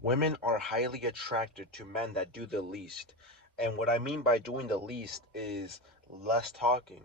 Women are highly attracted to men that do the least. And what I mean by doing the least is less talking,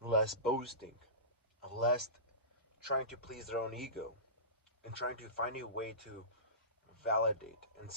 less boasting, less trying to please their own ego, and trying to find a way to validate and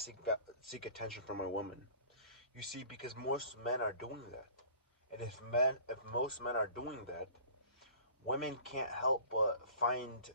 seek attention from a woman. You see, because most men are doing that. And if most men are doing that, women can't help but find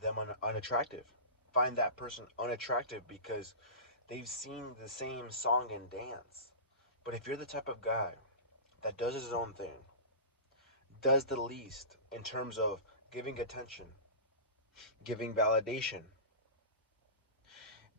them unattractive. Find that person unattractive because they've seen the same song and dance. But if you're the type of guy that does his own thing, does the least in terms of giving attention, giving validation,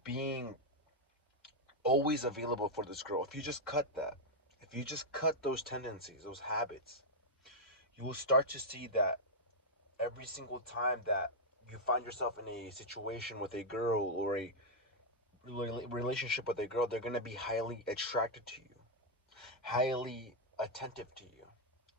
being always available for this girl, if you just cut that, if you just cut those tendencies, those habits, you will start to see that every single time that you find yourself in a situation with a girl or a relationship with a girl, they're going to be highly attracted to you, highly attentive to you,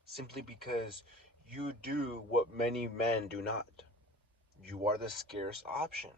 simply because you do what many men do not. You are the scarce option.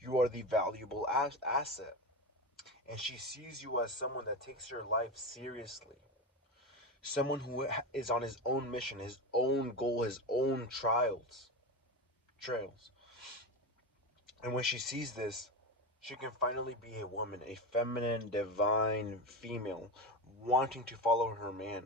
You are the valuable asset. And she sees you as someone that takes your life seriously. Someone who is on his own mission, his own goal, his own trails. And when she sees this, she can finally be a woman, a feminine, divine female, wanting to follow her man,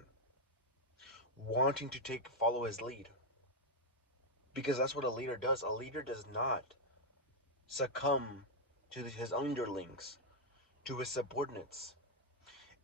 wanting to follow his lead. Because that's what a leader does. A leader does not succumb to his underlings, to his subordinates.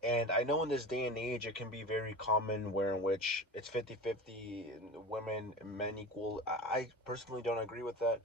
And I know in this day and age, it can be very common where in which it's 50-50, women and men equal. I personally don't agree with that.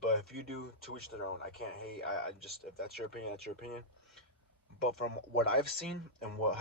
But if you do, to each their own. I can't hate. I just, if that's your opinion, that's your opinion. But from what I've seen and what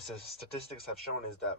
statistics have shown is that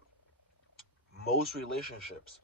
most relationships,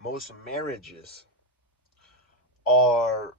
most marriages are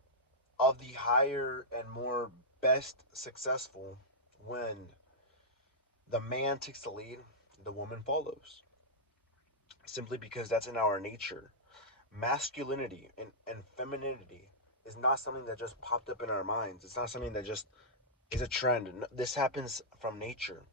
of the higher and more best successful when the man takes the lead, the woman follows. Simply because that's in our nature. Masculinity and femininity is not something that just popped up in our minds. It's not something that just is a trend. This happens from nature.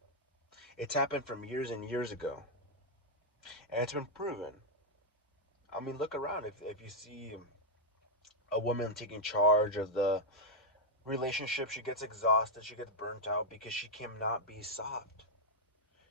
It's happened from years and years ago. And it's been proven. I mean, look around. If you see a woman taking charge of the relationship, she gets exhausted, she gets burnt out because she cannot be soft.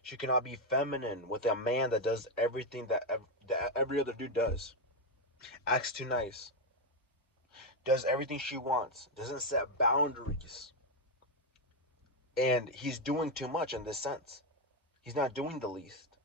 She cannot be feminine with a man that does everything that every other dude does. Acts too nice. Does everything she wants. Doesn't set boundaries. And he's doing too much in this sense. He's not doing the least.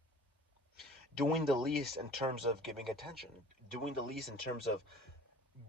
Doing the least in terms of giving attention. Doing the least in terms of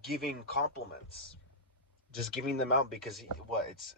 giving compliments. Just giving them out because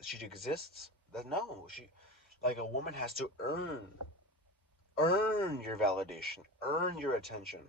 she exists. That no, she like a woman has to earn your validation, earn your attention.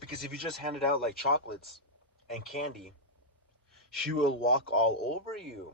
Because if you just hand it out like chocolates and candy, she will walk all over you.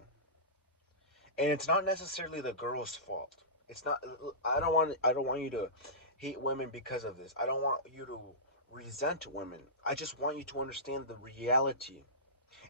And it's not necessarily the girl's fault. It's not. I don't want you to hate women because of this. I don't want you to resent women. I just want you to understand the reality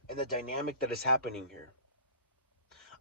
and the dynamic that is happening here.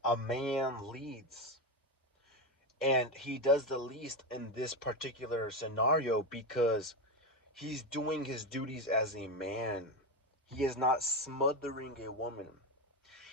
A man leads, and he does the least in this particular scenario because he's doing his duties as a man. He is not smothering a woman.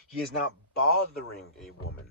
He is not bothering a woman.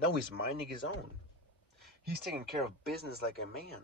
No, he's minding his own. He's taking care of business like a man.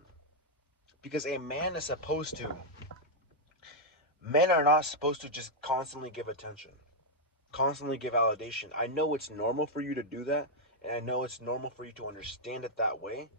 Because a man is supposed to, men are not supposed to just constantly give attention, constantly give validation. I know it's normal for you to do that, and I know it's normal for you to understand it that way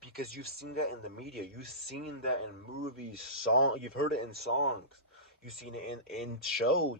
because you've seen that in the media, you've seen that in movies, you've heard it in songs, you've seen it in shows,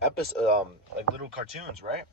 episodes, like little cartoons, right?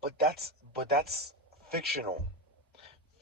But that's fictional.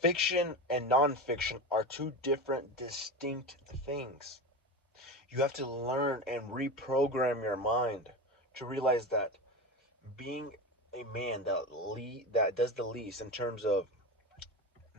Fiction and nonfiction are two different, distinct things. You have to learn and reprogram your mind to realize that being a man that does the least in terms of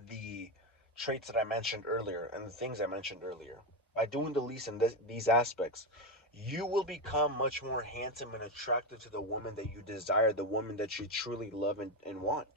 the traits that I mentioned earlier and the things I mentioned earlier, by doing the least in these aspects, you will become much more handsome and attractive to the woman that you desire, the woman that you truly love and want,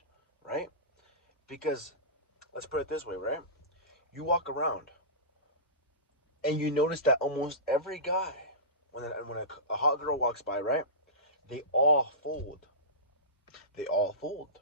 right? Because let's put it this way, right? You walk around and you notice that almost every guy, when a hot girl walks by, right? They all fold. They all fold.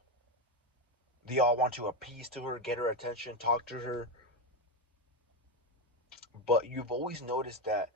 They all want to appease to her, get her attention, talk to her. But you've always noticed that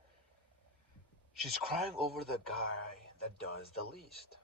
she's crying over the guy that does the least.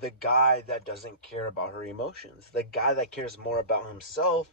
The guy that doesn't care about her emotions. The guy that cares more about himself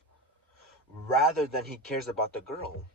rather than he cares about the girl.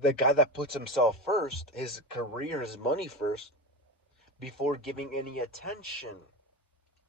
The guy that puts himself first, his career, his money first, before giving any attention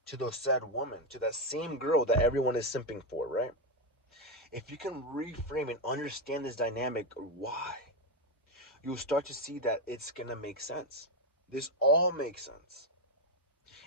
to the said woman, to that same girl that everyone is simping for, right? If you can reframe and understand this dynamic, why? You'll start to see that it's gonna make sense. This all makes sense.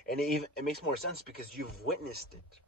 And it makes more sense because you've witnessed it.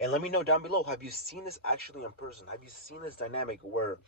And let me know down below, have you seen this actually in person? Have you seen this dynamic where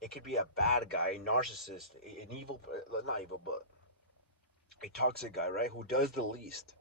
it could be a bad guy, a narcissist, an evil, not evil, but a toxic guy, right? Who does the least.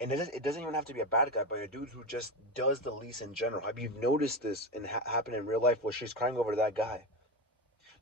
And it doesn't even have to be a bad guy, but a dude who just does the least in general. Have you noticed this happen in real life where she's crying over that guy?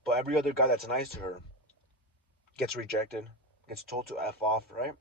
But every other guy that's nice to her gets rejected, gets told to F off, right?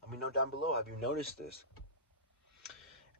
Let me know down below. Have you noticed this?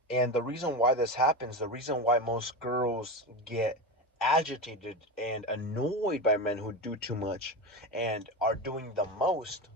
And the reason why this happens, the reason why most girls get agitated and annoyed by men who do too much and are doing the most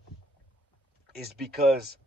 is because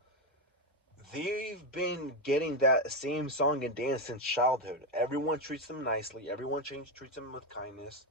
they've been getting that same song and dance since childhood. Everyone treats them nicely, everyone treats them with kindness.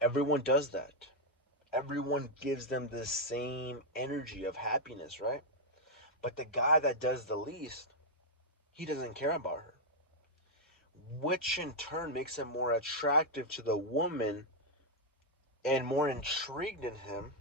Everyone does that. Everyone gives them the same energy of happiness, right? But the guy that does the least, he doesn't care about her, which in turn makes him more attractive to the woman and more intrigued in him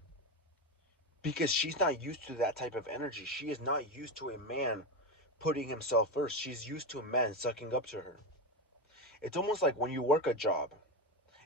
because she's not used to that type of energy. She is not used to a man putting himself first. She's used to a man sucking up to her. It's almost like when you work a job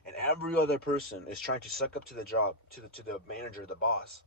and every other person is trying to suck up to the job, to the manager, the boss,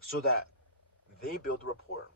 so that they build rapport.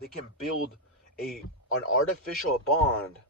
They can build an artificial bond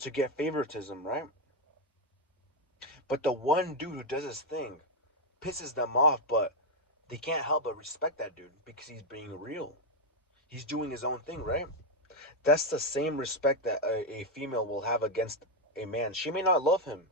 to get favoritism, right? But the one dude who does his thing pisses them off, but they can't help but respect that dude because he's being real. He's doing his own thing, right? That's the same respect that a female will have against a man. She may not love him,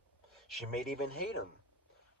she may even hate him,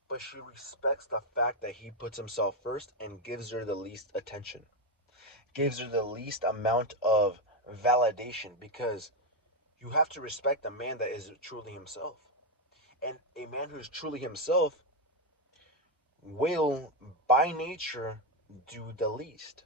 but she respects the fact that he puts himself first and gives her the least attention, gives her the least amount of validation because you have to respect a man that is truly himself. And a man who's truly himself will, by nature, do the least.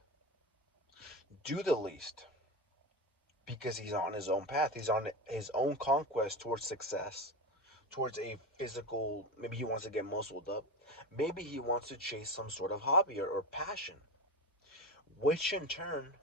Do the least because he's on his own path. He's on his own conquest towards success, towards a physical. Maybe he wants to get muscled up. Maybe he wants to chase some sort of hobby or passion, which in turn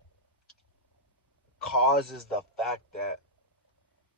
causes the fact that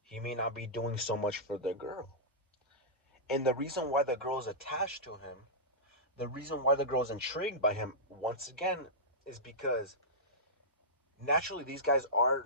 he may not be doing so much for the girl. And the reason why the girl is attached to him, the reason why the girl is intrigued by him, once again, is because naturally these guys are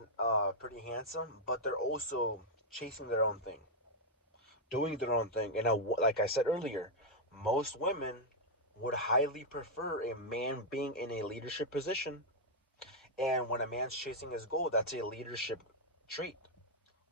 pretty handsome, but they're also chasing their own thing, doing their own thing. And like I said earlier, most women would highly prefer a man being in a leadership position. And when a man's chasing his goal, that's a leadership trait.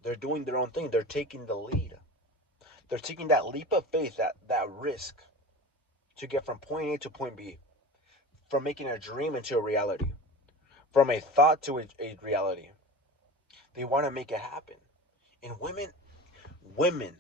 They're doing their own thing. They're taking the lead. They're taking that leap of faith, that risk to get from point A to point B, from making a dream into a reality, from a thought to a reality. They want to make it happen. And women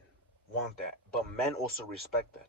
want that, but men also respect that.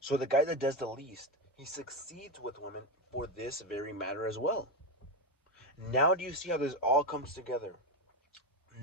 So the guy that does the least, he succeeds with women for this very matter as well. Now do you see how this all comes together?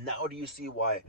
Now do you see why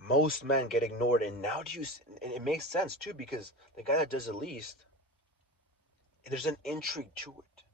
most men get ignored? And now and it makes sense too because the guy that does the least, there's an intrigue to it.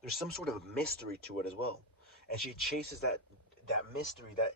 There's some sort of mystery to it as well. And she chases that mystery, that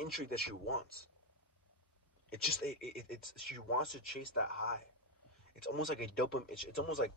intrigue that she wants. It's she wants to chase that high. It's almost like a dopamine. It's almost like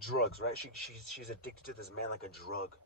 drugs, right? She's addicted to this man like a drug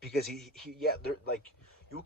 because he yeah, they're like you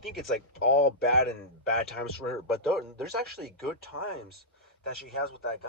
think it's like all bad and bad times for her, but there's actually good times that she has with that guy.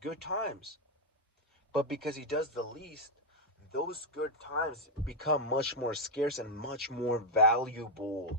Good times. But because he does the least, those good times become much more scarce and much more valuable.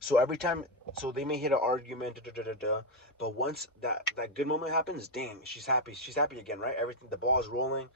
So every time, so they may hit an argument, da, da, da, da, but once that good moment happens, dang, she's happy. She's happy again, right? Everything, the ball is rolling.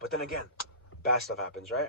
But then again, bad stuff happens, right?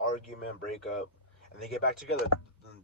Argument, breakup, and they get back together.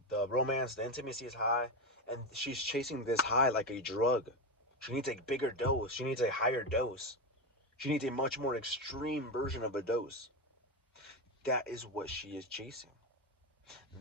The romance, the intimacy is high, and she's chasing this high like a drug. She needs a bigger dose. She needs a higher dose. She needs a much more extreme version of a dose. That is what she is chasing.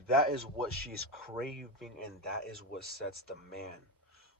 That is what she's craving, and that is what sets the man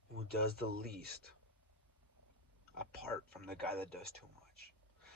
who does the least apart from the guy that does too much.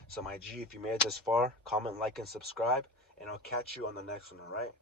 So, my G, if you made it this far, comment, like, and subscribe, and I'll catch you on the next one, alright?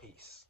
Peace.